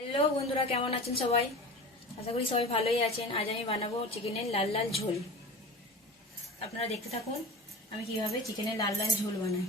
Hello বন্ধুরা, কেমন আছেন সবাই? আশা করি সবাই ভালোই আছেন। আজ আমি বানাবো চিকেনের লাল লাল ঝোল। আপনারা দেখতে থাকুন আমি কিভাবে চিকেনের লাল লাল ঝোল বানাই।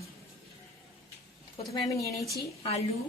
প্রথমে আমি নিয়ে নিয়েছি আলু,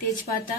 তেজপাতা,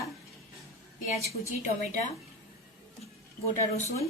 পেঁয়াজ কুচি, টমেটো, গোটা রসুন,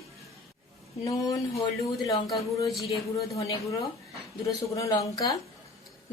নুন, হলুদ, লঙ্কা গুঁড়ো, জিরে গুঁড়ো, ধনে গুঁড়ো, দুটো শুকনো লঙ্কা,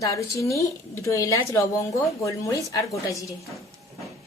দারুচিনি, দুটো এলাচ, লবঙ্গ, গোলমরিচ আর গোটা জিরে।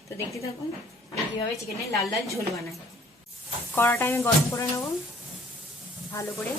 তো দেখতে থাকুন আমি কীভাবে চিকেনের লাল লাল ঝোল বানাই। কড়াটা আমি গরম করে নেব ভালো করে।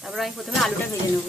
তারপর আমি প্রথমে আলুটা ভেজে নেব।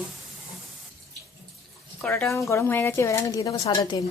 কড়াটা আমার গরম হয়ে গেছে, এবার আমি দিয়ে দেবো সাদা তেল।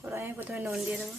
কড়াই আমি প্রথমে নুন দিয়ে দেবো।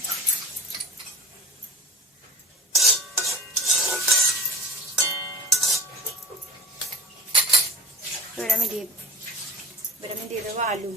এবার আমি দিয়ে দেবো আলু।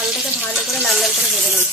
আলুটাকে ভালো করে লাল লাল করে ভেজে নেব।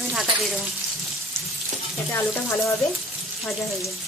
আমি ঢাকা দিয়ে দেবো যাতে আলুটা ভালোভাবে ভাজা হয়ে যায়।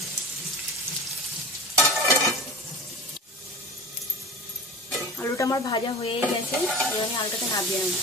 আলুটা আমার ভাজা হয়েই গেছে, এবার আমি আলুটাকে নামিয়ে নেব।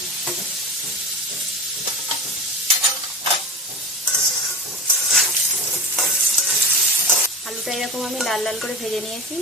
আলুটা এরকম আমি লাল লাল করে ভেজে নিয়েছি,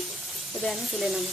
এবার আমি তুলে নেব।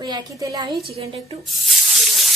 ওই একই তেলে আমি চিকেনটা একটু ভেজে নেব।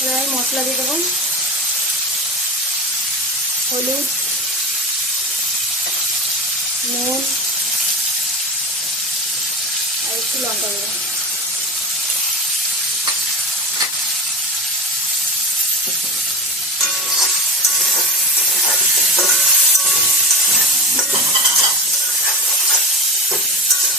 এবার আমি মশলা দিয়ে দেবো। হলুদ, নুন আর একটু লঙ্কা গুঁড়ো।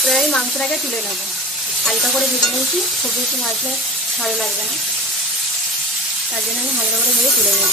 এবার আমি মাংসটাকে তুলে নেবো। হালকা করে ভেজে নিয়েছি, খুব বেশি ভাজলে ভালো লাগবে না, তার জন্য আমি হালকা করে ভেজে তুলে নেব।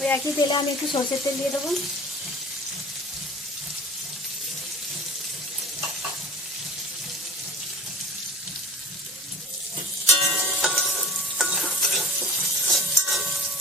ওই একই তেলে আমি একটু সরষের তেল দিয়ে দেবো।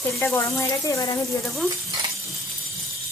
তেলটা গরম হয়ে গেছে, এবার আমি দিয়ে দেবো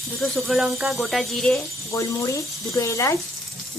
দুটো শুকনো লঙ্কা, গোটা জিরে, গোলমরিচ, দুটো এলাচ,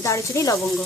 দারুচিনি, লবঙ্গ।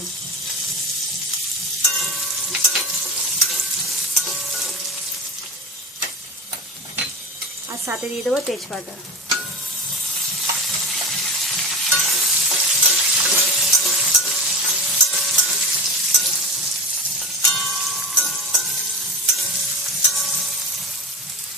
আর সাথে দিয়ে দেবো তেজপাতা।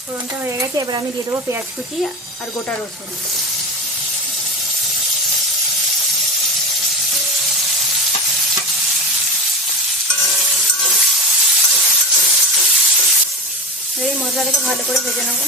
ফোড়নটা হয়ে গেছে, এবার আমি দিয়ে দেবো পেঁয়াজ কুচি আর গোটা রসুন। এই মশলাটাকে ভালো করে ভেজে নেব।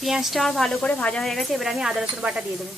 পেঁয়াজটা আমার ভালো করে ভাজা হয়ে গেছে, এবার আমি আদা রসুন বাটা দিয়ে দেবো।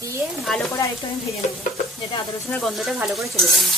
দিয়ে ভালো করে আরেকটু আমি ভেজে নেব যাতে আদা রসুনের গন্ধটা ভালো করে চলে যায়।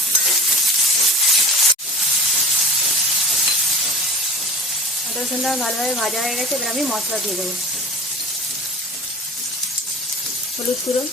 আদা রসুনটা ভালোভাবে ভাজা হয়ে গেছে, এবার আমি মশলা দিয়ে দেবো। হলুদ গুঁড়ো,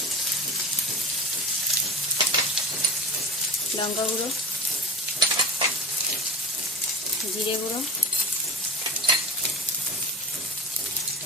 লঙ্কা গুঁড়ো, জিরে গুঁড়ো,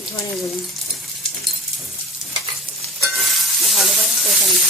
ধনে গুঁড়ো ভালো করে কষে নেব।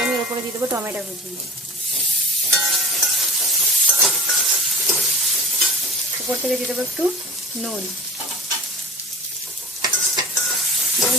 আমি এর উপরে দিয়ে দেবো টমেটো কুচি, উপর থেকে দিয়ে দেবো একটু নুন,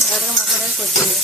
ভালো করে মশলাটাকে কষিয়ে নেব।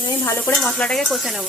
আমি ভালো করে মশলাটাকে কষে নেব।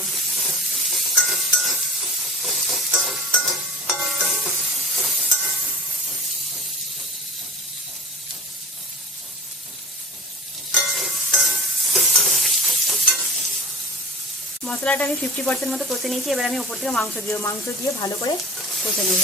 মশলাটা আমি 50% মতো কষে নিয়েছি। এবার আমি উপর থেকে মাংস দিয়ে ভালো করে কষে নেব।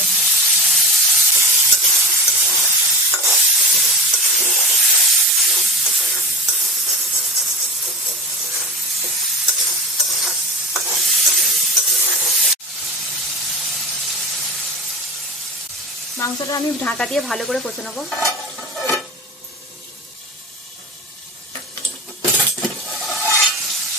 মাংসটা আমি ঢাকা দিয়ে ভালো করে কষে নেব।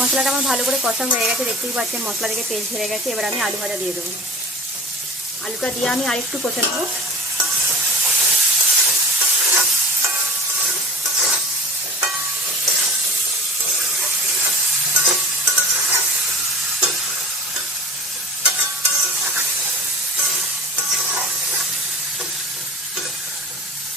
মশলাটা আমার ভালো করে কষা হয়ে গেছে, দেখতেই পাচ্ছেন মশলা থেকে তেল ছেড়ে গেছে। এবার আমি আলু ভাজা দিয়ে দেবো। আলুটা দিয়ে আমি আরেকটু কষে নেব।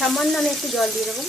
সামান্য আমি একটু জল দিয়ে দেবো।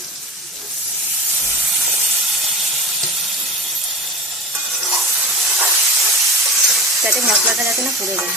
যাতে মশলাটা যাতে না পুড়ে যায়।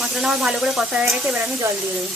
মশলাটা আমার ভালো করে কষা হয়ে গেছে। এবার আমি জল দিয়ে দেবো।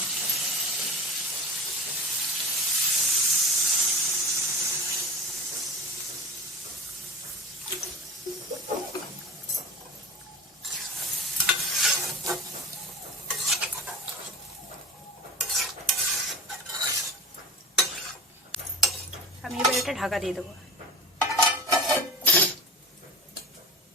আমি এবার এটা ঢাকা দিয়ে দেবো।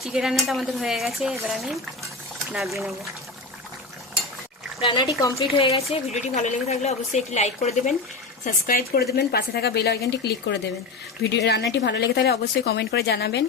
চিকেন রান্নাটা আমাদের হয়ে গেছে। এবার আমি নামিয়ে নেব। রান্নাটি কমপ্লিট হয়ে গেছে। ভিডিওটি ভালো লেগে থাকলে অবশ্যই একটি লাইক করে দেবেন, সাবস্ক্রাইব করে দেবেন, পাশে থাকা বেল আইকনটি ক্লিক করে দেবেন। রান্নাটি ভালো লেগে থাকলে অবশ্যই কমেন্ট করে জানাবেন।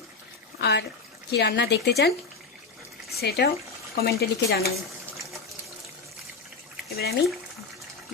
আর কি রান্না দেখতে চান সেটাও কমেন্টে লিখে জানাবেন। এবার আমি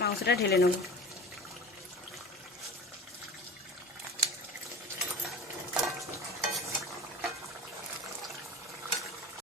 মাংসটা ঢেলে নেব।